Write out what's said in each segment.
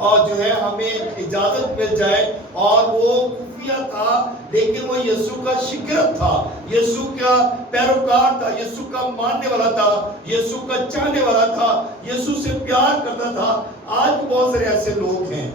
اور جو ہے ہمیں اجازت مل جائے. اور وہ خفیہ تھا لیکن وہ یسوع کا شاگرد تھا, یسوع کا پیروکار تھا, یسوع کا ماننے والا تھا, یسوع کا چاہنے والا تھا, یسوع سے پیار کرتا تھا. آج بہت سارے ایسے لوگ ہیں,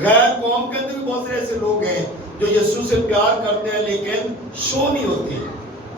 غیر قوم کے اندر بھی بہت سارے ایسے لوگ ہیں جو یسوع سے پیار کرتے ہیں لیکن شو نہیں ہوتے.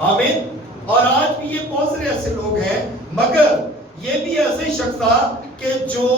آمین. اور آج بھی یہ بہت سارے ایسے لوگ ہیں, مگر یہ بھی ایسے شخص تھا کہ جو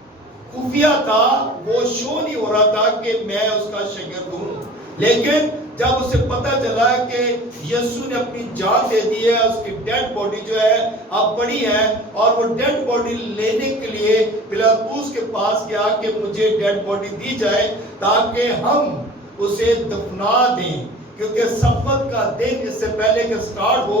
خفیہ تھا, وہ شو نہیں ہو رہا تھا کہ میں اس کا شاگرد ہوں. لیکن جب اسے پتا چلا کہ یسوع نے اپنی جان دے دی ہے, اس کی ڈیڈ باڈی جو ہے اب پڑی ہے, اور وہ ڈیڈ باڈی لینے کے لیے پلاطس کے پاس گیا کہ مجھے ڈیڈ باڈی دی جائے تاکہ ہم اسے دفنا دیں, کیونکہ سبت کا دن اس سے پہلے کہ سٹارٹ ہو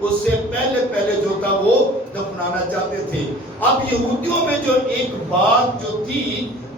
اس سے پہلے جو تھا وہ دفنانا چاہتے تھے. اب یہودیوں میں جو ایک بات جو تھی,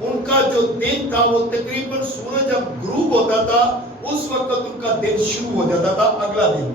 ان کا جو دن تھا وہ تقریباً سورج جب غروب ہوتا تھا اس وقت ان کا دن شروع ہو جاتا تھا, اگلا دن.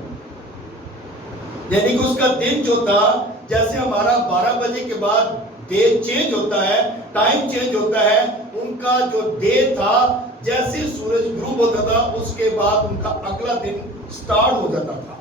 یعنی کہ اس کا دن جو تھا, جیسے ہمارا 12 بجے کے بعد ڈے چینج ہوتا ہے, ٹائم چینج ہوتا ہے, ان کا جو ڈے تھا جیسے سورج غروب ہوتا تھا اس کے بعد ان کا اگلا دن سٹارٹ ہو جاتا تھا.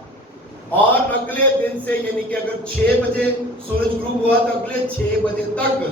اور اگلے دن سے یعنی کہ اگر 6 بجے سورج غروب ہوا تو اگلے 6 بجے تک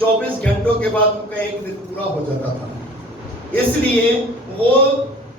24 گھنٹوں کے بعد ان کا ایک دن پورا ہو جاتا تھا. اس لیے وہ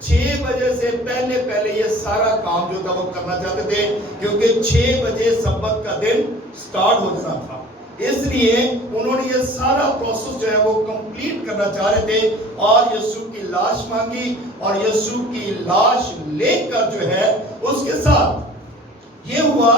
6 بجے سے پہلے یہ سارا کام جو تھا وہ کرنا چاہتے تھے, کیونکہ 6 بجے سبت کا دن سٹارٹ ہو جانا تھا. اس لیے انہوں نے یہ سارا پروسیس جو ہے وہ کمپلیٹ کرنا چاہ رہے تھے, اور یسوع کی لاش مانگی, اور یسوع کی لاش لے کر جو ہے اس کے ساتھ یہ ہوا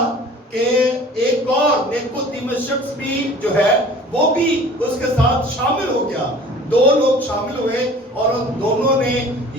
کہ ایک اور نیکودیمس شخص بھی جو ہے وہ بھی اس کے ساتھ شامل ہو گیا. 2 لوگ شامل ہوئے اور ان دونوں نے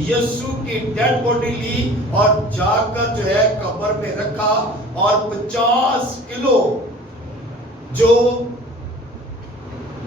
یسوع کی ڈیڈ باڈی لی اور جا کر جو ہے قبر میں رکھا, اور 50 کلو جو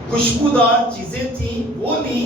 خوشبودار چیزیں تھیں وہ لی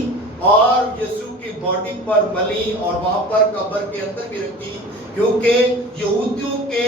اور یسوع کی باڈی پر ملی, اور وہاں پر قبر کے اندر بھی رکھی, کیونکہ یہودیوں کے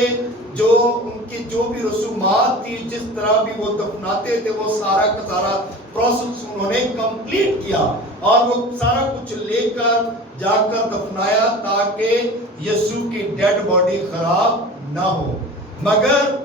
جو ان کی جو بھی رسومات تھی, جس طرح بھی وہ دفناتے تھے, وہ سارا کا سارا پروسیس انہوں نے کمپلیٹ کیا, اور وہ سارا کچھ لے کر جا کر دفنایا تاکہ یسوع کی ڈیڈ باڈی خراب نہ ہو. مگر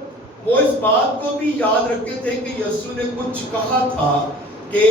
وہ اس بات کو بھی یاد رکھتے تھے کہ یسوع نے کچھ کہا تھا کہ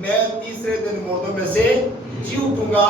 میں تیسرے دن مردوں میں سے جی اٹھوں گا,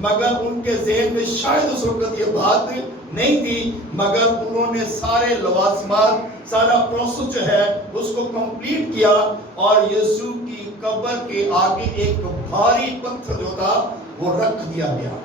مگر ان کے ذہن میں شاید اس وقت یہ بات نہیں تھی, مگر انہوں نے سارے لوازمات, سارا پروسیس جو ہے اس کو کمپلیٹ کیا, اور یسوع کی قبر کے آگے ایک بھاری پتھر جو تھا وہ رکھ دیا گیا,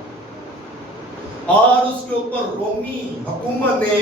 اور اس کے اوپر رومی حکومت نے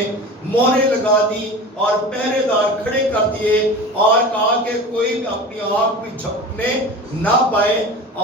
مہرے لگا دی اور پہرے دار کھڑے کر دیے, اور کہا کہ کوئی بھی اپنی آنکھ بھی جھپکنے نہ پائے,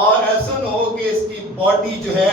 اور ایسا نہ ہو کہ اس کی باڈی جو ہے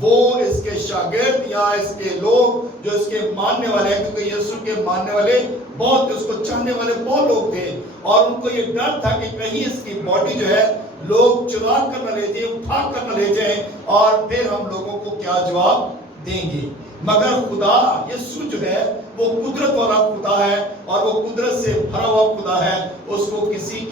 وہ اس کے شاگرد یا اس کے لوگ جو اس کے ماننے والے ہیں, کیونکہ یسوع کے ماننے والے بہت, اس کو چاہنے والے بہت لوگ تھے, اور ان کو یہ ڈر تھا کہ کہیں اس کی باڈی جو ہے لوگ چرا کر نہ لے جائیں, اٹھا کر نہ لے جائیں, اور پھر ہم لوگوں کو کیا جواب دیں گے. مگر خدا یسوع جو ہے وہ قدرت والا خدا ہے, اور وہ قدرت سے بھرا ہوا خدا ہے, اس کو کسی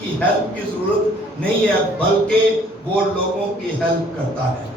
کی ہیلپ کی ضرورت نہیں ہے, بلکہ وہ لوگوں کی ہیلپ کرتا ہے.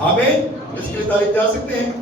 آمین. اس کے لیے تعریف جا سکتے ہیں.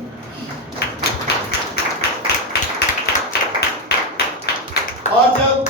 اور جب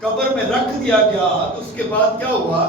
قبر میں رکھ دیا گیا تو اس کے بعد کیا ہوا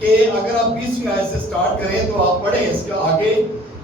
کہ اگر آپ 20ویں آیت سے سٹارٹ کریں تو آپ پڑھیں اس کے آگے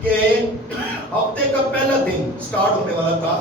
کہ ہفتے کا پہلا دن سٹارٹ ہونے والا تھا,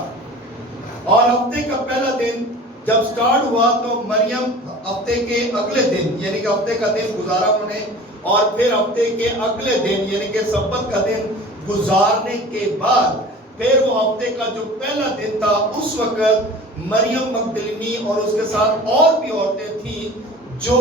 اور ہفتے کا پہلا دن جب سٹارٹ ہوا تو مریم ہفتے کے اگلے دن یعنی کہ ہفتے کا دن گزارا انہوں نے, اور پھر ہفتے کے اگلے دن یعنی کہ سبت کا دن گزارنے کے بعد پھر وہ ہفتے کا جو پہلا دن تھا اس وقت مریم مگدلینی اور اس کے ساتھ اور بھی عورتیں تھیں جو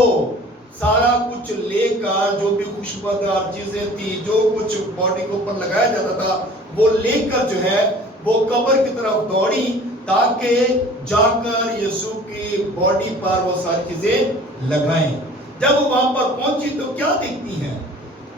سارا کچھ لے کر, جو بھی خوشبودار چیزیں تھی, جو کچھ باڈی کو اوپر لگایا جاتا تھا وہ لے کر جو ہے وہ قبر کی طرف دوڑی تاکہ جا کر یسوع کی باڈی پر وہ ساری چیزیں لگائیں. جب وہ وہاں پر پہنچی تو کیا دیکھتی ہیں؟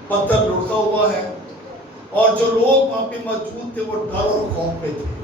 پتھر لڑکا ہوا ہے, اور جو لوگ وہاں پہ موجود تھے وہ ڈر اور خوف پہ تھے.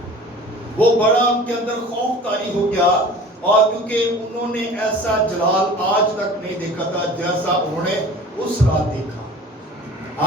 وہ بڑا ان کے اندر خوف طاری ہو گیا اور کیونکہ انہوں نے ایسا جلال آج تک نہیں دیکھا تھا جیسا انہوں نے اس رات دیکھا.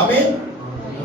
آمین.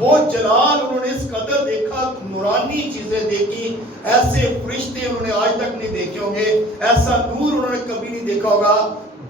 وہ جلال انہوں نے اس قدر دیکھا, نورانی چیزیں دیکھی, ایسے فرشتے انہوں نے آج تک نہیں دیکھے ہوں گے, ایسا نور انہوں نے کبھی نہیں دیکھا ہوگا.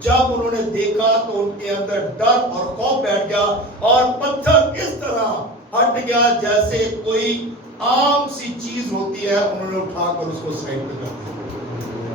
جب انہوں نے دیکھا تو ان کے اندر ڈر اور خوف بیٹھ گیا, اور پتھر اس طرح ہٹ گیا جیسے کوئی عام سی چیز ہوتی ہے, انہوں نے اٹھا کر اس کو سائڈ پہ کر دیا.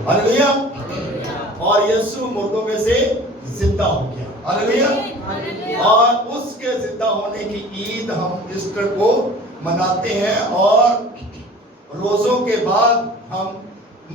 ہاللیلویا. اور یسوع مردوں میں سے زندہ ہو گیا. ہاللیلویا. اور اس کے زندہ ہونے کی عید ہم ایسٹر کو مناتے ہیں, اور روزوں کے بعد ہم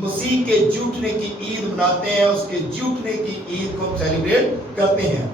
مسیح کے جھوٹنے کی عید مناتے ہیں, اس کے جھوٹنے کی عید کو سیلیبریٹ کرتے ہیں.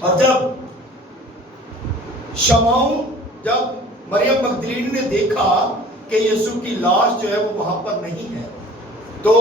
اور جب شمعون, جب مریم مگدلینی نے دیکھا کہ یسوع کی لاش جو ہے وہ وہاں پر نہیں ہے, تو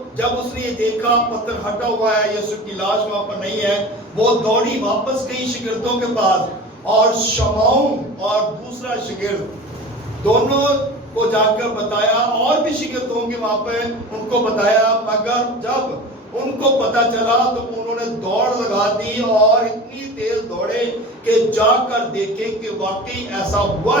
جب اس نے یہ دیکھا پتھر ہٹا ہوا ہے, یسوع کی لاش وہاں پر نہیں ہے, وہ دوڑی واپس گئی شاگردوں کے پاس, اور شمعون اور دوسرا شاگرد دونوں کو جا کر بتایا, اور بھی شاگرد ہوں گے وہاں پہ, ان کو بتایا. مگر جب ان کو پتا چلا تو انہوں نے دوڑ لگا دی, اور اتنی تیز دوڑے کہ جا کر دیکھے کہ واقعی ایسا ہوا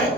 ہے.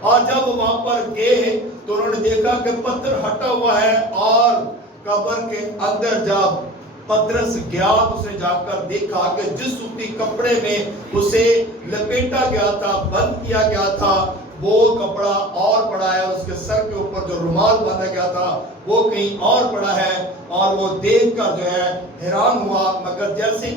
اور جب وہ وہاں پر گئے تو انہوں نے دیکھا کہ پتھر ہٹا ہوا ہے, اور قبر کے اندر جب پترس گیا تو اس نے جا کر دیکھا کہ جس سوتی کپڑے میں اسے لپیٹا گیا تھا, بند کیا گیا تھا, وہ کپڑا اور پڑا ہے, اس کے سر کے اوپر جو رومال باندھا گیا تھا وہ کہیں اور پڑا ہے. اور وہ دیکھ کر جو ہے حیران ہوا. مگر جیسے ہی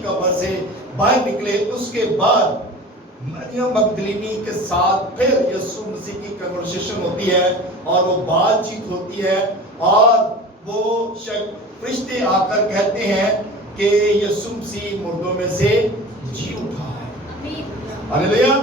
قبر سے باہر نکلے, اس کے بعد مریم مگدلینی کے ساتھ پھر یسوع مسیح کی کنورسیشن ہوتی ہے, اور وہ بات چیت ہوتی ہے, اور وہ فرشتے آ کر کہتے ہیں کہ یسوع مسیح مردوں میں سے جی اٹھا ہے. ہاللیلویا.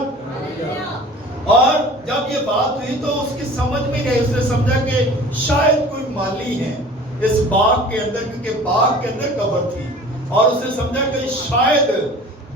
اور جب یہ بات ہوئی تو اس کی سمجھ میں گئی, اس نے سمجھا کہ شاید کوئی مالی ہے اس باغ کے اندر, کیونکہ باغ کے اندر قبر تھی, اور اس نے سمجھا کہ شاید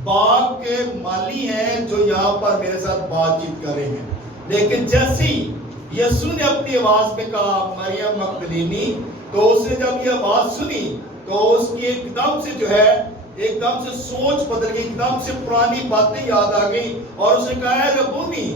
باغ کے مالی ہیں جو یہاں پر میرے ساتھ بات چیت کر رہے ہیں. لیکن جیسے ہی یسوع نے اپنی آواز میں کہا مریم مگدلینی, تو اس نے جب یہ آواز سنی تو اس کی ایک دم سے جو ہے ایک دم سے سوچ بدل گئی, ایک دم سے پرانی باتیں یاد آ گئی, اور اس نے کہا اے ربونی,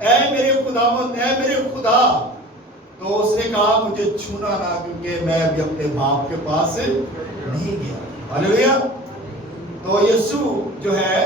اے میرے خداوند, اے میرے خدا. تو اس نے کہا مجھے چھونا نہ, کیونکہ میں ابھی اپنے باپ کے پاس نہیں گیا. ہاللیلویا. تو یسوع جو ہے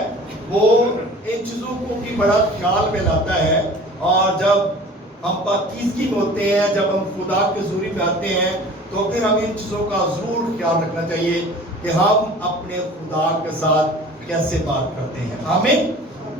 وہ ان چیزوں کو بھی بڑا خیال میں لاتا ہے, اور جب ہم پاکیزگی میں ہوتے ہیں, جب ہم خدا کے حضوری میں آتے ہیں, تو پھر ہمیں ان چیزوں کا ضرور خیال رکھنا چاہیے کہ ہم اپنے خدا کے ساتھ کیسے بات کرتے ہیں. آمین.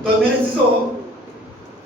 تو میرے عزیزو,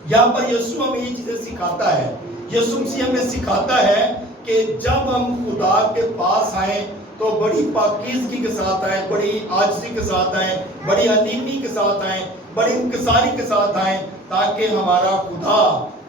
یہاں پر یسوع ہمیں یہ چیزیں سکھاتا ہے. یسوع مسیح ہمیں سکھاتا ہے کہ جب ہم خدا کے پاس آئیں تو بڑی پاکیزگی کے ساتھ آئیں, بڑی عاجزی کے ساتھ آئیں, بڑی حلیمی کے ساتھ آئیں, بڑی انکساری کے ساتھ آئیں, تاکہ ہمارا خدا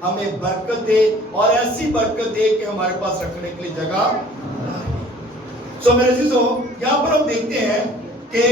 ہمیں برکت دے, اور ایسی برکت دے کہ ہمارے پاس رکھنے کے لیے جگہ. سو میرے عزیزو, یہاں پر ہم دیکھتے ہیں کہ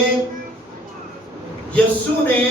یسوع نے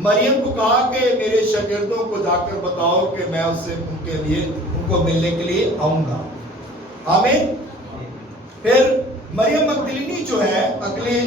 مریم کو کہا کہ میرے شاگردوں کو جا کر بتاؤ کہ میں اس سے ان کے لیے ان کو ملنے کے لیے آؤں گا. آمین. پھر مریم مگدلینی جو ہے, اگلے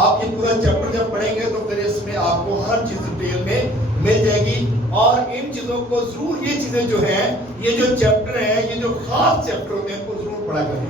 آپ یہ پورا چیپٹر جب پڑھیں گے تو پھر اس میں آپ کو ہر چیز ڈیٹیل میں مل جائے گی, اور ان چیزوں کو ضرور, یہ چیزیں جو ہیں, یہ جو چیپٹر ہیں, یہ جو خاص چیپٹر ہوتے ہیں, ان کو ضرور پڑھا کریں,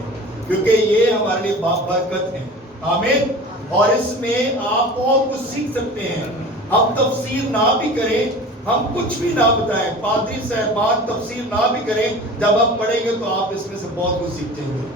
کیونکہ یہ ہمارے لیے برکت ہے. آمین. اور اس میں آپ بہت کچھ سیکھ سکتے ہیں. ہم تفسیر نہ بھی کریں, ہم کچھ بھی نہ بتائیں, پادری صاحبان تفسیر نہ بھی کریں, جب آپ پڑھیں گے تو آپ اس میں سے بہت کچھ سیکھتے ہیں.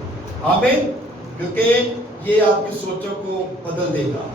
آمین. کیونکہ یہ آپ کی سوچوں کو بدل دے گا,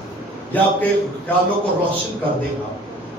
یہ آپ کے خیالوں کو روشن کر دے گا.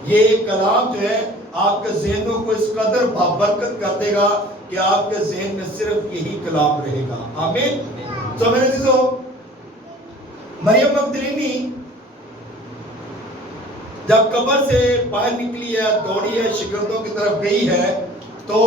یہ کلام جو ہے آپ کے ذہنوں کو اس قدر برکت کر دے گا کہ آپ کے ذہن میں صرف یہی کلام رہے گا. آمین. تو میرے عزیزو, مریم مگدلینی جب قبر سے باہر نکلی ہے, دوڑی ہے, شاگردوں کی طرف گئی ہے, تو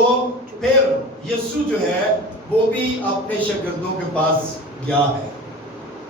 پھر یسوع جو ہے وہ بھی اپنے شاگردوں کے پاس گیا ہے,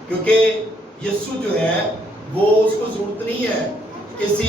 کیونکہ یسوع جو ہے وہ اس کو ضرورت نہیں ہے کسی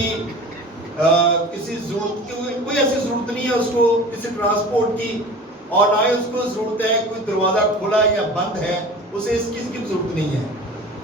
ضرورت کی, کوئی ایسی ضرورت نہیں ہے اس کو کسی ٹرانسپورٹ کی, اور نہ ہی اس کو ضرورت ہے کوئی دروازہ کھلا یا بند ہے, اسے اس چیز کی ضرورت نہیں ہے.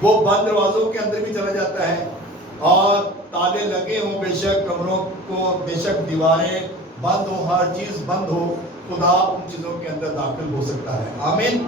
وہ بند دروازوں کے اندر بھی چلا جاتا ہے اور تالے لگے ہوں بے شک کمروں کو, بے شک دیواریں بند ہو, ہر چیز بند ہو, خدا ان چیزوں کے اندر داخل ہو سکتا ہے. آمین.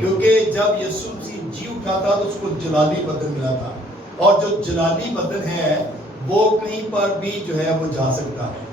کیونکہ جب یسوع مسیح جی اٹھا تھا تو اس کو جلالی بدن ملا تھا, اور جو جلالی بدن ہے وہ کہیں پر بھی جو ہے وہ جا سکتا ہے,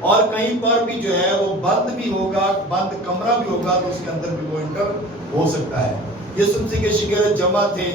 اور کہیں پر بھی جو ہے وہ بند بھی ہوگا, بند کمرہ بھی ہوگا تو اس کے اندر بھی وہ انٹر ہو سکتا ہے. یسوع مسیح کے شاگرد جمع تھے,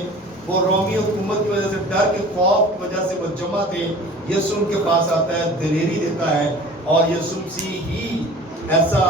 وہ رومی حکومت کی وجہ سے, ڈر کے خوف کی وجہ سے وہ جمع تھے. یسوع ان کے پاس آتا ہے, دلیری دیتا ہے, اور یسوع مسیح ہی ایسا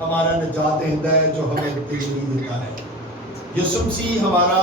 ہمارا نجات دہندہ ہے جو ہمیں دلیری دیتا ہے. یسوع مسیح ہمارا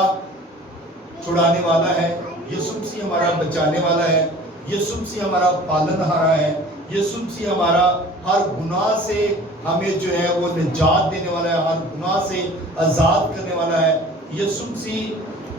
چھڑانے والا ہے, یسوع مسیح ہمارا بچانے والا ہے, یسوع مسیح ہمارا پالن ہارا ہے, یسوع مسیح ہمارا ہر گناہ سے ہمیں جو ہے وہ نجات دینے والا ہے, ہر گناہ سے آزاد کرنے والا ہے. یسوع مسیح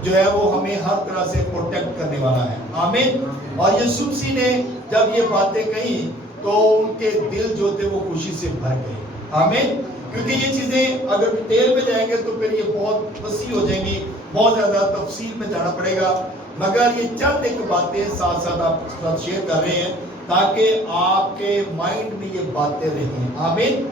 جو ہے وہ ہمیں ہر طرح سے پروٹیکٹ کرنے والا ہے. آمین. اور یسوع مسیح نے جب یہ باتیں کہیں تو ان کے دل جو تھے وہ خوشی سے بھر گئے. آمین. کیونکہ یہ چیزیں اگر ڈیٹیل میں جائیں گے تو پھر یہ بہت وسیع ہو جائیں گی, بہت زیادہ تفصیل میں جانا پڑے گا, مگر یہ چند ایک باتیں ساتھ ساتھ آپ کے ساتھ شیئر کر رہے ہیں تاکہ آپ کے مائنڈ میں یہ باتیں رہیں. آمین.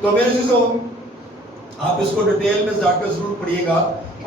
تو میرے عزیزو, آپ اس کو ڈیٹیل میں جا کر ضرور پڑھیے گا,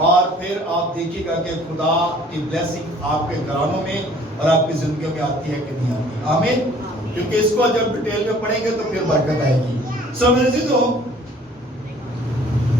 اور پھر آپ دیکھیے گا کہ خدا کی بلیسنگ آپ کے گھرانوں میں اور آپ کی زندگیوں میں آتی ہے کہ نہیں آتی. آمین. کیونکہ اس کو جب ڈیٹیل میں پڑھیں گے تو پھر برکت آئے گی. سو میرے عزیزو,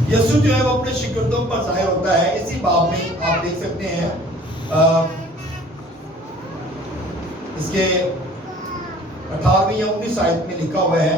یسوع جو ہے وہ اپنے شاگردوں پر ظاہر ہوتا ہے. اسی باب میں آپ دیکھ سکتے ہیں اس کے 18ویں یا 19 آیت میں لکھا ہوا ہے.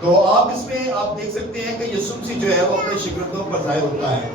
تو آپ اس میں آپ دیکھ سکتے ہیں کہ یسوع مسیح جو ہے وہ اپنے شاگردوں پر ظاہر ہوتا ہے,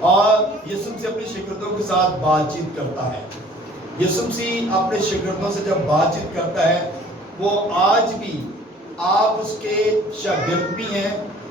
اور یسوع مسیح اپنے شاگردوں کے ساتھ بات چیت کرتا ہے. یسوع مسیح اپنے شاگردوں سے جب بات چیت کرتا ہے, وہ آج بھی آپ اس کے شاگرد بھی ہیں,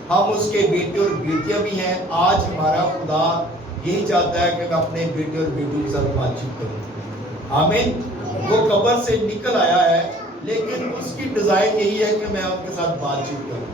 ہم اس کے بیٹے اور بیٹیاں بھی ہیں. آج ہمارا خدا یہی چاہتا ہے کہ میں اپنے بیٹے اور بیٹیوں کے ساتھ بات چیت کروں. آمین. وہ قبر سے نکل آیا ہے, لیکن اس کی ڈیزائن یہی ہے کہ میں ان کے ساتھ بات چیت کروں.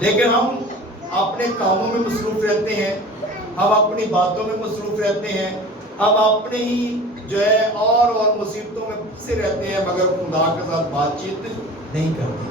لیکن ہم اپنے کاموں میں مصروف رہتے ہیں, ہم اپنی باتوں میں مصروف رہتے ہیں, ہم اپنے ہی جو ہے اور مصیبتوں میں پھنسے رہتے ہیں, مگر خدا کے ساتھ بات چیت نہیں کرتے.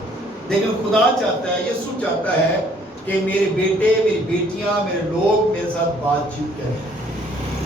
لیکن خدا چاہتا ہے, یسوع چاہتا ہے کہ میرے بیٹے, میری بیٹیاں, میرے لوگ میرے ساتھ بات چیت کریں.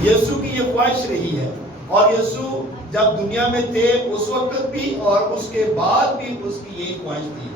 یسوع کی یہ خواہش رہی ہے, اور یسوع جب دنیا میں تھے اس وقت بھی اور اس کے بعد بھی اس کی یہی خواہش تھی.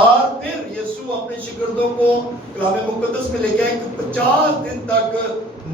اور پھر یسوع اپنے شاگردوں کو کلام مقدس میں لکھا ہے کہ 50 دن تک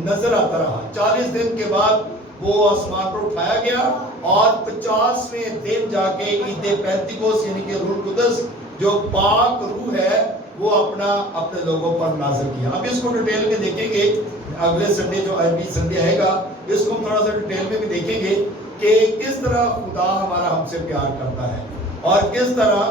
نظر آتا رہا. 40 دن کے بعد وہ آسمان پر اٹھایا گیا, اور 50ویں دن جا کے عید پینتیکوس یعنی کہ روح القدس جو پاک روح ہے وہ اپنے لوگوں پر نازل کیا. اب اس کو ڈیٹیل میں دیکھیں گے اگلے سنڈے, جو ابھی سنڈے آئے گا, اس کو ہم تھوڑا سا ڈیٹیل میں بھی دیکھیں گے کہ کس طرح خدا ہمارا ہم سے پیار کرتا ہے, اور کس طرح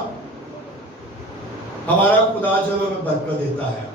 ہمارا خدا جو ہمیں برکت دیتا ہے.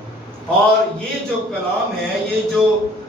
اور یہ جو کلام ہے, یہ جو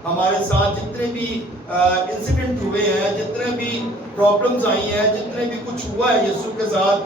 ہمارے ساتھ جتنے بھی انسیڈنٹ ہوئے ہیں, جتنے بھی پرابلمز آئی ہیں, جتنے بھی کچھ ہوا ہے یسوع کے ساتھ,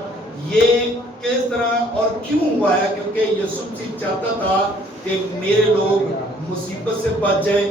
یہ کس طرح اور کیوں ہوا ہے, کیونکہ یسوع مسیح چاہتا تھا کہ میرے لوگ مصیبت سے بچ جائیں,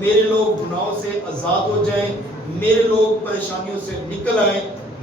میرے لوگ گناہوں سے آزاد ہو جائیں, میرے لوگ پریشانیوں سے نکل آئیں.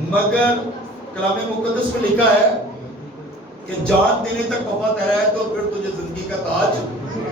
مگر کلام مقدس میں لکھا ہے کہ جان دینے تک وفادار ہے تو پھر تجھے زندگی کا تاج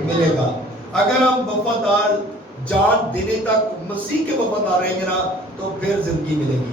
ملے گا. اگر ہم وفادار جان دینے تک مسیح کے وفادار رہیں گے نا تو پھر زندگی ملے گی.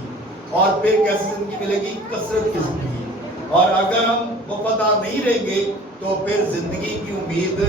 اور پھر کیسی زندگی ملے گی؟ کثرت کی زندگی. اور اگر ہم وفادار نہیں رہیں گے تو پھر زندگی کی امید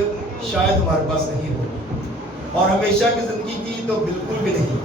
شاید ہمارے پاس نہیں ہوگی, اور ہمیشہ کی زندگی کی تو بالکل بھی نہیں.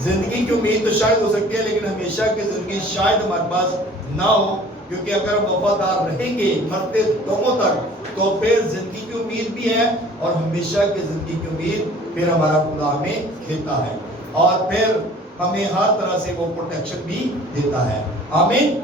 زندگی کی امید تو شاید ہو سکتی ہے, لیکن ہمیشہ کی زندگی شاید ہمارے پاس نہ ہو, کیونکہ اگر ہم وفادار رہیں گے مرتے دموں تک تو پھر زندگی کی امید بھی ہے, اور ہمیشہ کی زندگی کی امید پھر ہمارا خدا ہمیں دیتا ہے, اور پھر ہمیں ہر طرح سے وہ پروٹیکشن بھی دیتا ہے. آمین.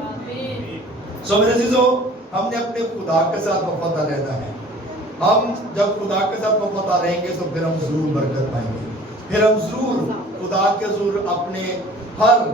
سو میرے عزیزو, ہم نے اپنے خدا کے ساتھ وفادار رہنا ہے. ہم جب خدا کے ساتھ وفادار رہیں گے تو پھر ہم ضرور برکت پائیں گے, پھر ہم ضرور خدا کے ضرور اپنے ہر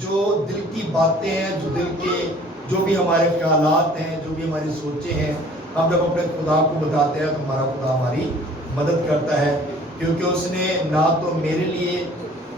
جو دل کی باتیں ہیں, جو دل کے جو بھی ہمارے خیالات ہیں, جو بھی ہماری سوچیں ہیں, ہم جب اپنے خدا کو بتاتے ہیں تو ہمارا خدا ہماری مدد کرتا ہے، کیونکہ اس نے نہ تو میرے لیے،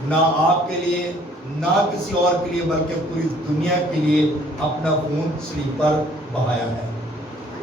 نہ آپ کے لیے، نہ کسی اور کے لیے، بلکہ پوری دنیا کے لیے اپنا خون صلیب پر بہایا ہے،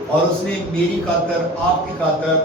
اور اس نے میری خاطر، آپ کی خاطر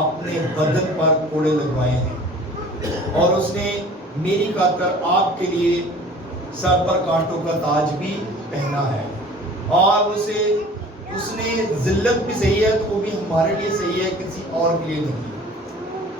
اپنے بدن پر کوڑے لگوائے ہیں، اور اس نے میری خاطر آپ کے لیے سر پر کانٹوں کا تاج بھی پہنا ہے، اور اس نے ذلت بھی صحیح ہے تو وہ بھی ہمارے لیے صحیح ہے، کسی اور کے لیے نہیں۔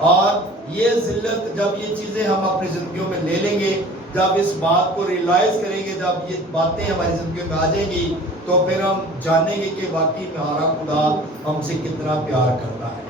اور یہ ذلت، جب یہ چیزیں ہم اپنی زندگیوں میں لے لیں گے، جب اس بات کو ریلائز کریں گے، جب یہ باتیں ہماری زندگیوں میں آ جائیں گی، تو پھر ہم جانیں گے کہ واقعی میں ہمارا خدا ہم سے کتنا پیار کرتا ہے،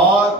اور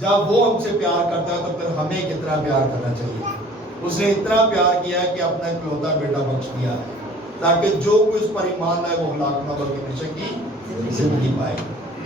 جب وہ ہم سے پیار کرتا ہے تو پھر ہمیں کتنا پیار کرنا چاہیے۔ اس نے اتنا پیار کیا ہے کہ اپنا اکلوتا بیٹا بخش دیا ہے، تاکہ جو کوئی اس پر ایمان لائے وہ ہلاک نہ بلکہ ہمیشہ کی زندگی پائے۔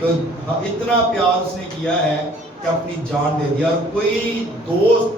تو اتنا پیار اس نے کیا ہے کہ اپنی جان دے دیا، اور کوئی دوست،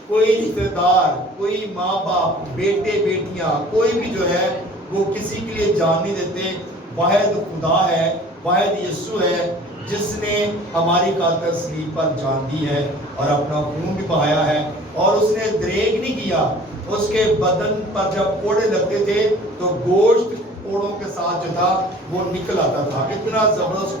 کوئی رشتے دار، کوئی ماں باپ، بیٹے بیٹیاں، کوئی بھی جو ہے وہ کسی کے لیے جان نہیں دیتے۔ واحد خدا ہے، واحد یسوع ہے جس نے ہماری خاطر صلیب پر جان دی ہے اور اپنا خون بھی بہایا ہے، اور اس نے دریغ نہیں کیا۔ اس کے بدن پر جب کوڑے لگتے تھے تو گوشت کوڑوں کے ساتھ جو تھا وہ نکل آتا تھا۔ اتنا زبردست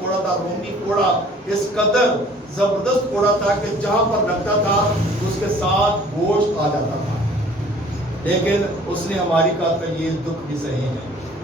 کوڑا تھا، رومی کوڑا اس قدر زبردست کوڑا تھا کہ جہاں پر لگتا تھا اس کے ساتھ گوشت آ جاتا تھا، لیکن اس نے ہماری خاطر یہ دکھ بھی سہے ہیں۔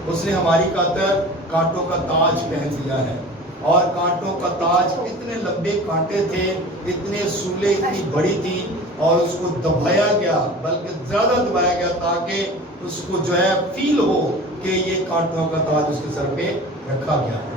اس نے ہماری خاطر کانٹوں کا تاج پہن لیا ہے، اور کانٹوں کا تاج، اتنے لمبے کانٹے تھے، اتنے سولے اتنی بڑی تھی، اور اس کو دبایا گیا، بلکہ زیادہ دبایا گیا تاکہ اس کو جو ہے فیل ہو کہ یہ کانٹوں کا تاج اس کے سر پہ رکھا گیا ہے۔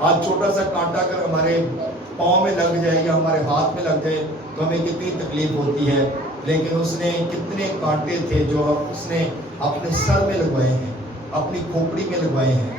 آج چھوٹا سا کانٹا اگر ہمارے پاؤں میں لگ جائے یا ہمارے ہاتھ میں لگ جائے تو ہمیں کتنی تکلیف ہوتی ہے، لیکن اس نے کتنے کانٹے تھے جو اس نے اپنے سر میں لگوائے ہیں، اپنی کھوپڑی میں لگوائے ہیں،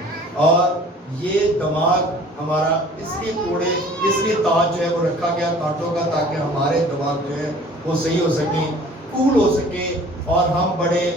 اور یہ دماغ ہمارا اس لیے کوڑے، اس لیے تاج جو ہے وہ رکھا گیا کانٹوں کا، تاکہ ہمارے دماغ جو ہے وہ صحیح ہو سکیں، کول ہو سکے، اور ہم بڑے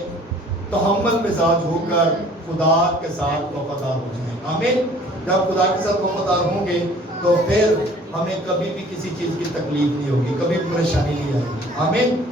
تحمل مزاج ہو کر خدا کے ساتھ وفادار ہو جائیں۔ آمین۔ جب خدا کے ساتھ وفادار ہوں گے تو پھر ہمیں کبھی بھی کسی چیز کی تکلیف نہیں ہوگی، کبھی پریشانی نہیں آئے گی۔ آمین۔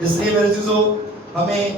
اس لیے میرے عزیزو، ہمیں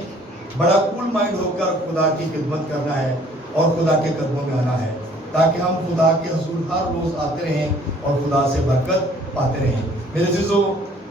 بڑا کول مائنڈ ہو کر خدا کی خدمت کرنا ہے اور خدا کے قدموں میں آنا ہے، تاکہ ہم خدا کے حضور ہر روز آتے رہیں اور خدا سے برکت پاتے رہیں۔ میرے عزیزو،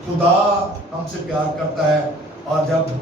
خدا ہم سے پیار کرتا ہے، اور جب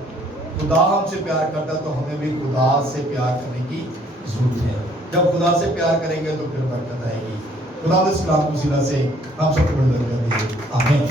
خدا ہم سے پیار کرتا ہے تو ہمیں بھی خدا سے پیار کرنے کی ضرورت ہے۔ جب خدا سے پیار کریں گے تو پھر برکت آئے گی۔ خدا اس کلام کو وسیلہ سے ہم سب کو برکت دے۔ آمین۔